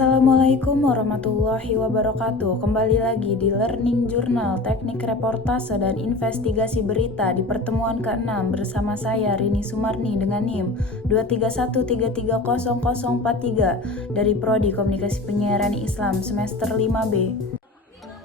Assalamualaikum warahmatullahi wabarakatuh. Kembali lagi di Learning Journal, teknik reportase dan investigasi berita di pertemuan ke-6 bersama saya Rini Sumarni dengan NIM 231330043 dari Prodi Komunikasi Penyiaran Islam semester 5B.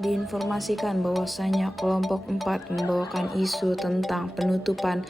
Diinformasikan bahwasanya kelompok 4 membawakan isu tentang penutupan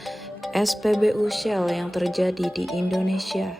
SPBU Shell yang terjadi di Indonesia.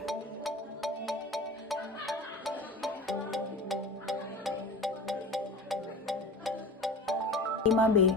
5B.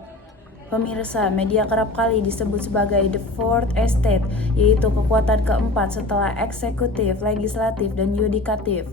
Pemirsa, media kerap kali disebut sebagai the fourth estate, yaitu kekuatan keempat setelah eksekutif, legislatif, dan yudikatif.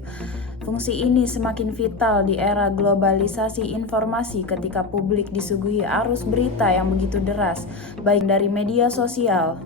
Fungsi ini semakin vital di era globalisasi informasi ketika publik disuguhi arus berita yang begitu deras, baik dari media sosial.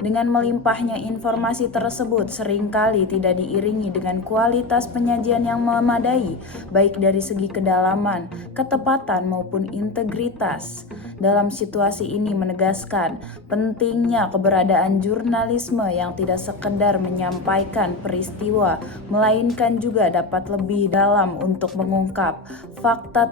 Dengan melimpahnya informasi tersebut seringkali tidak diiringi dengan kualitas penyajian yang memadai, baik dari segi kedalaman, ketepatan maupun integritas. Dalam situasi ini menegaskan pentingnya keberadaan jurnalisme yang tidak sekedar menyampaikan peristiwa, melainkan juga dapat lebih dalam untuk mengungkap fakta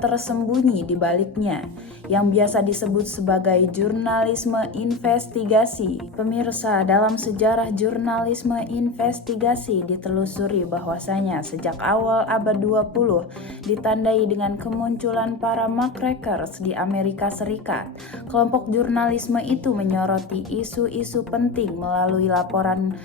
tersembunyi di baliknya, yang biasa disebut sebagai jurnalisme investigasi. Pemirsa, dalam sejarah jurnalisme investigasi ditelusuri bahwasanya sejak awal abad 20 ditandai dengan kemunculan para muckrakers di Amerika Serikat. Kelompok jurnalisme itu menyoroti isu-isu penting melalui laporan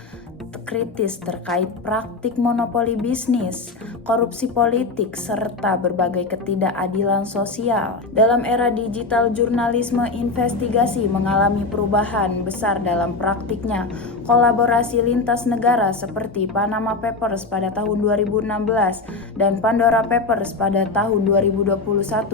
kritis terkait praktik monopoli bisnis, korupsi politik, serta berbagai ketidakadilan sosial. Dalam era digital, jurnalisme investigasi mengalami perubahan besar dalam praktiknya. Kolaborasi lintas negara seperti Panama Papers pada tahun 2016 dan Pandora Papers pada tahun 2021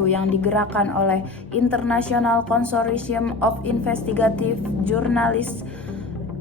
yang digerakkan oleh International Consortium of Investigative Journalists.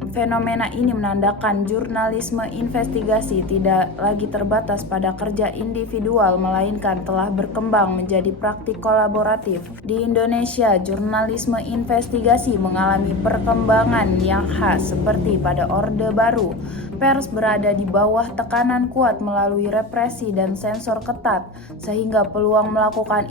Fenomena ini menandakan jurnalisme investigasi tidak lagi terbatas pada kerja individual, melainkan telah berkembang menjadi praktik kolaboratif. Di Indonesia, jurnalisme investigasi mengalami perkembangan yang khas seperti pada Orde Baru. Pers berada di bawah tekanan kuat melalui represi dan sensor ketat, sehingga peluang melakukan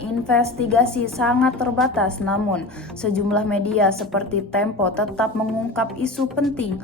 investigasi sangat terbatas. Namun, sejumlah media seperti Tempo tetap mengungkap isu penting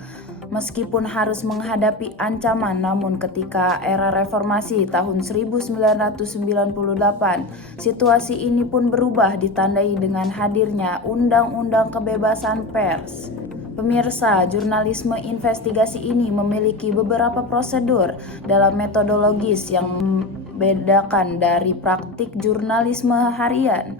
meskipun harus menghadapi ancaman. Namun ketika era reformasi tahun 1998, situasi ini pun berubah, ditandai dengan hadirnya Undang-Undang Kebebasan Pers. Pemirsa, jurnalisme investigasi ini memiliki beberapa prosedur dalam metodologis yang membedakan dari praktik jurnalisme harian.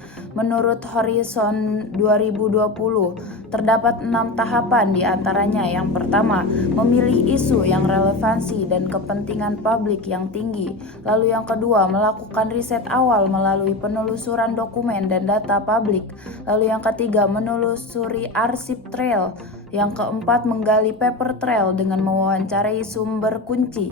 Menurut Horizon 2020, terdapat 6 tahapan, diantaranya yang pertama, memilih isu yang relevansi dan kepentingan publik yang tinggi. Lalu yang kedua, melakukan riset awal melalui penelusuran dokumen dan data publik. Lalu yang ketiga, menelusuri arsip trail. Yang keempat, menggali paper trail dengan mewawancarai sumber kunci.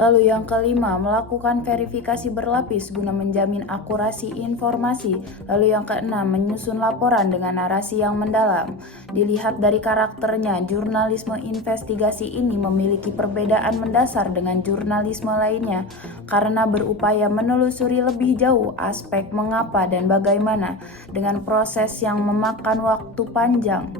Lalu yang kelima, melakukan verifikasi berlapis guna menjamin akurasi informasi. Lalu yang keenam, menyusun laporan dengan narasi yang mendalam. Dilihat dari karakternya, jurnalisme investigasi ini memiliki perbedaan mendasar dengan jurnalisme lainnya karena berupaya menelusuri lebih jauh aspek mengapa dan bagaimana dengan proses yang memakan waktu panjang.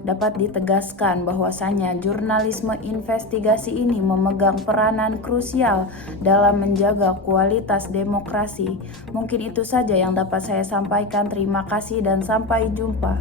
Dapat ditegaskan bahwasanya jurnalisme investigasi ini memegang peranan krusial dalam menjaga kualitas demokrasi. Mungkin itu saja yang dapat saya sampaikan. Terima kasih dan sampai jumpa.